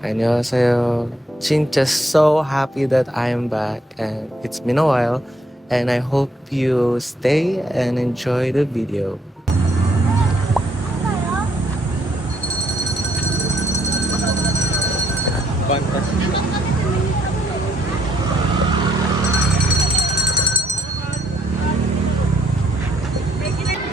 안녕하세요. 진짜 so happy that I am back and it's been a while and I hope you stay and enjoy the video.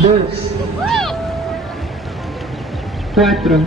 Dos, cuatro,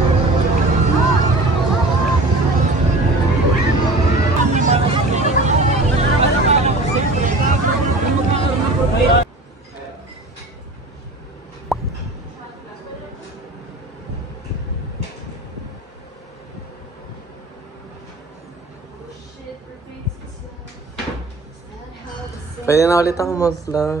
Pwede na ulit ako mag-vlog.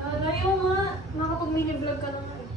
Ayaw nga. Makapag-mini vlog ka na nga eh.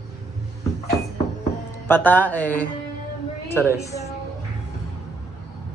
Patae. Memory Charis. daw.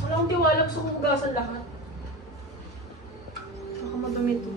Wala akong tiwala. Gusto kong hugasan lahat. Baka madumi ito.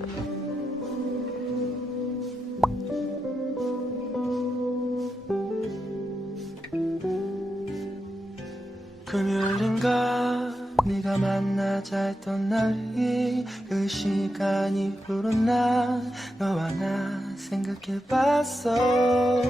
금요일인가 네가 만나자 했던 날이 그 시간이 흐르나 너와 나 생각해봤어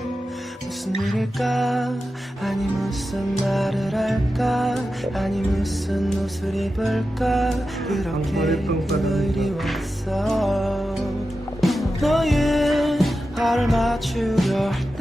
무슨 일일까 아니 무슨 말을 할까 아니 무슨 옷을 입을까 그렇게 그리웠어 너의 발을 맞추려 할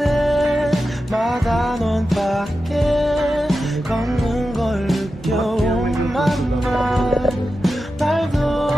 때마다 넌 밖에 걷는 걸 느껴온 맘만 말도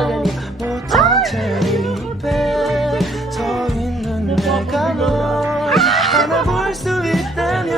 못한 채 입에 서 있는 내가 널 안아볼 수 있다면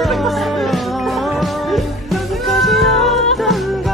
여기까지였던가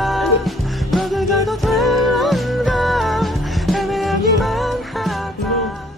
거길 가도 될런가 애매하기만 하다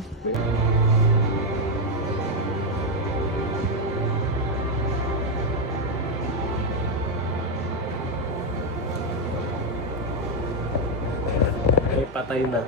Ay, patay na.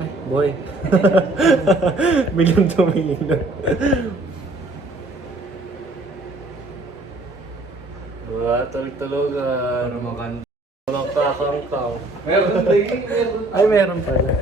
Ay, boy. Biglang tumingin na. Tulog-tulogan. Para makanta. Walang kakangkaw. Meron Ay, meron pala.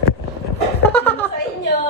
Sa inyo!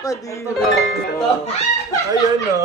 Padilla. Ayun o.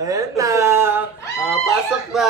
Ayan na. Pasok na.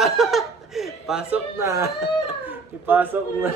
Pasok na. Ipasok na.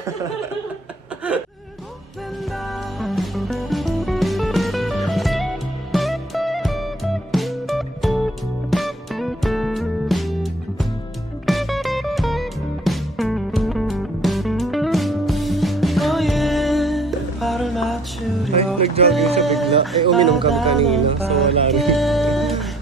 너의 발을 맞추려 nag-jogging siya bigla. Eh, uminom kami kanina. So, wala rin.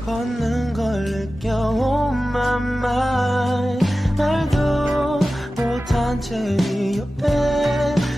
걷는 걸 느껴온 맘만 말도 못한 채 네 옆에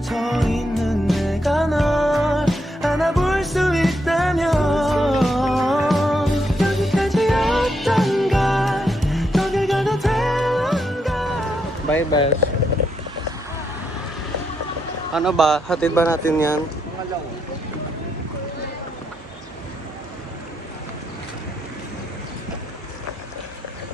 서 있는 내가 널 안아볼 수 있다면 여기까지였던가 거길 가도 될런가 Bye, Beth. Ano ba? Hatid ba natin yan?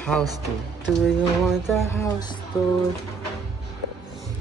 House tour. Do you want the house tour?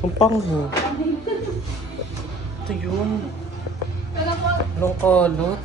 Ang panghi. Ito yun. Anong kolot?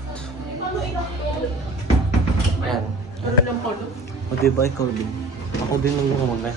Yan. Ano lang po? O diba ikaw din? Ako din ang lumagay.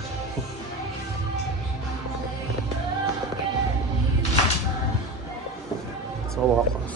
Sa wakas.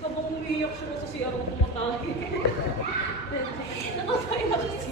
Sabang umiiyak siya sa CR ako pumatake. Nakasaya na kasi.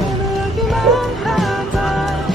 떠나기만 한다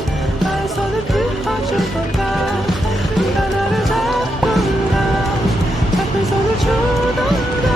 나의 손을 들어줄 건가 네가 나를 잡던가 잡힌 손을 주던가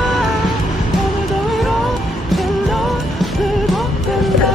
오늘도 이렇게 너를 못 된다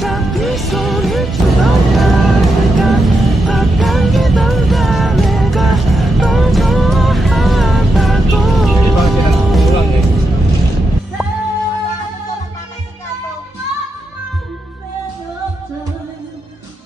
잡힌 손을 주던가 내가 바뀌던가 내가 널 좋아한다고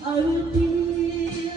I will be,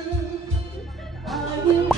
I will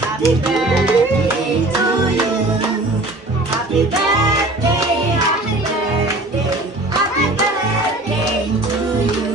Happy birthday to you. Happy birthday, happy birthday, happy birthday to you.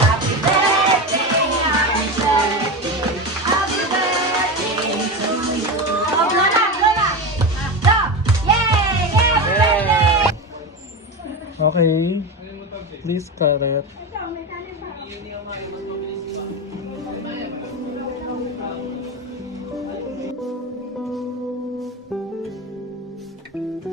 Happy birthday, happy birthday, happy birthday to you. Oh, blow na, blow na. Blow. Yay! Yay! Happy birthday! Okay. Please cut it.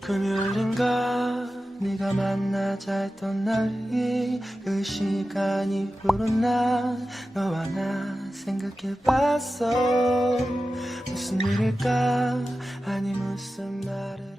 금요일인가 네가 만나자 했던 날이 그 시간이 흐른 날 너와 나 생각해봤어 무슨 일일까 아니 무슨 말을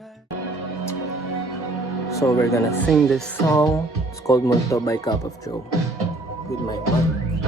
So we're gonna sing this song. It's called Multo by Cup of Joe with my mom.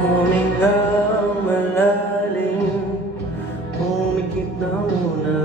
Humingang malalim, pumikit na muna.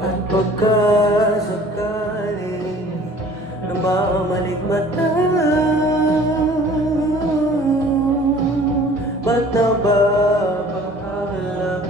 At pagkasakali na mamaligmata, ba't nababahala?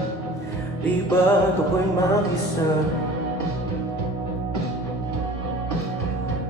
Di ba ito ko'y mag-isa?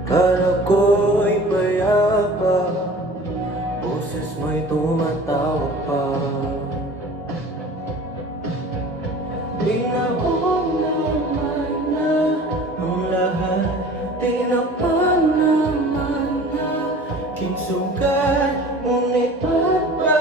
Kala ko'y payapa, boses mo'y tumatawa pa. Tinaon naman na ang lahat, tinapan naman na kinsugat, ngunit ba't ba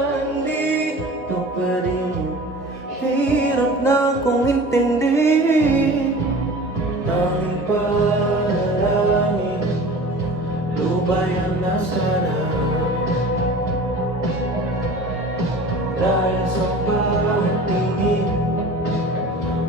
andito pa rin? Hirap na kong intindi, tanging panalangin, lubayan na sana. Dahil sa pagtingin,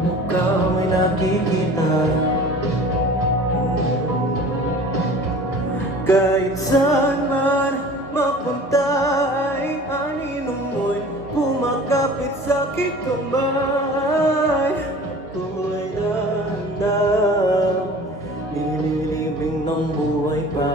mukha mo'y nakikita. Kahit saan man mapunta ay anino mo'y kumakapit sa aking kamay. Ako'y dahan-dahan nililibing ng buhay pa.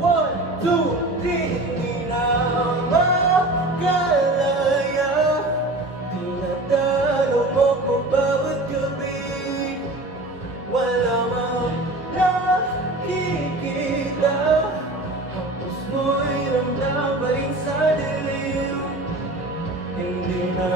1, 2, 3, di na makalaya. Tinatalo mo ko bawat gabi, wala mang nakikita. Hapos mo'y ramdam pa rin sa dilim, hindi na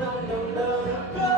ng damdamin ko.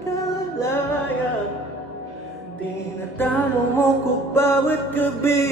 Makalaya, tinatanong mo ko bawat gabi.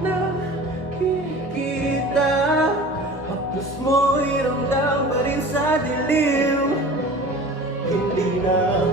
Nakikita, haplos mo'y ramdam pa rin sa dilim. Hindi na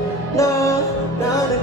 nanaginip,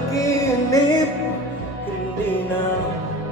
hindi na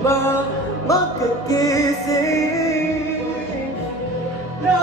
ba magkagising na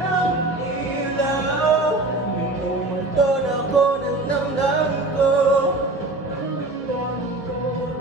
ang ilaw. Minumalton ako ng damdamin ko.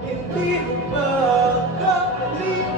Hindi ba kalilisanin?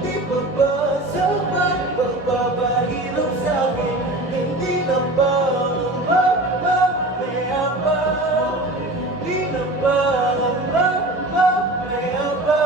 Di ba ba sapat pagpapahilog sa'kin? Hindi na ba mamamaya pa? Di na ba mamamaya pa?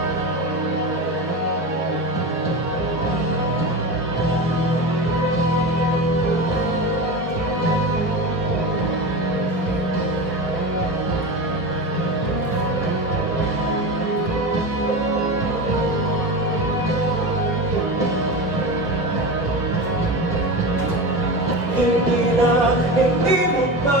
Hindi mo pa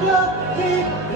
kalilisanin.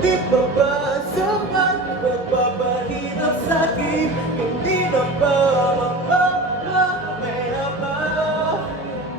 Di ba ba sapat pagpapahirap sa'kin? Hindi na ba mamamaya pa?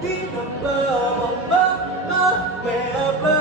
Di na ba mamamaya pa?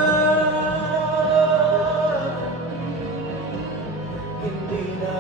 Hindi na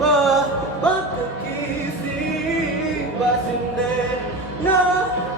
ba magkakising? Basinde na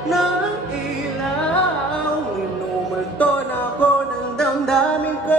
ng ilaw. Minumalton ako ng damdamin ko.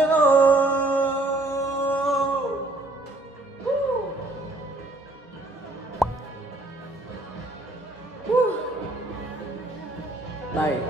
Bye.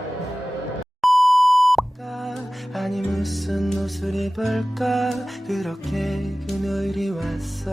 아니 무슨 옷을 입을까 그렇게 그늘이 왔어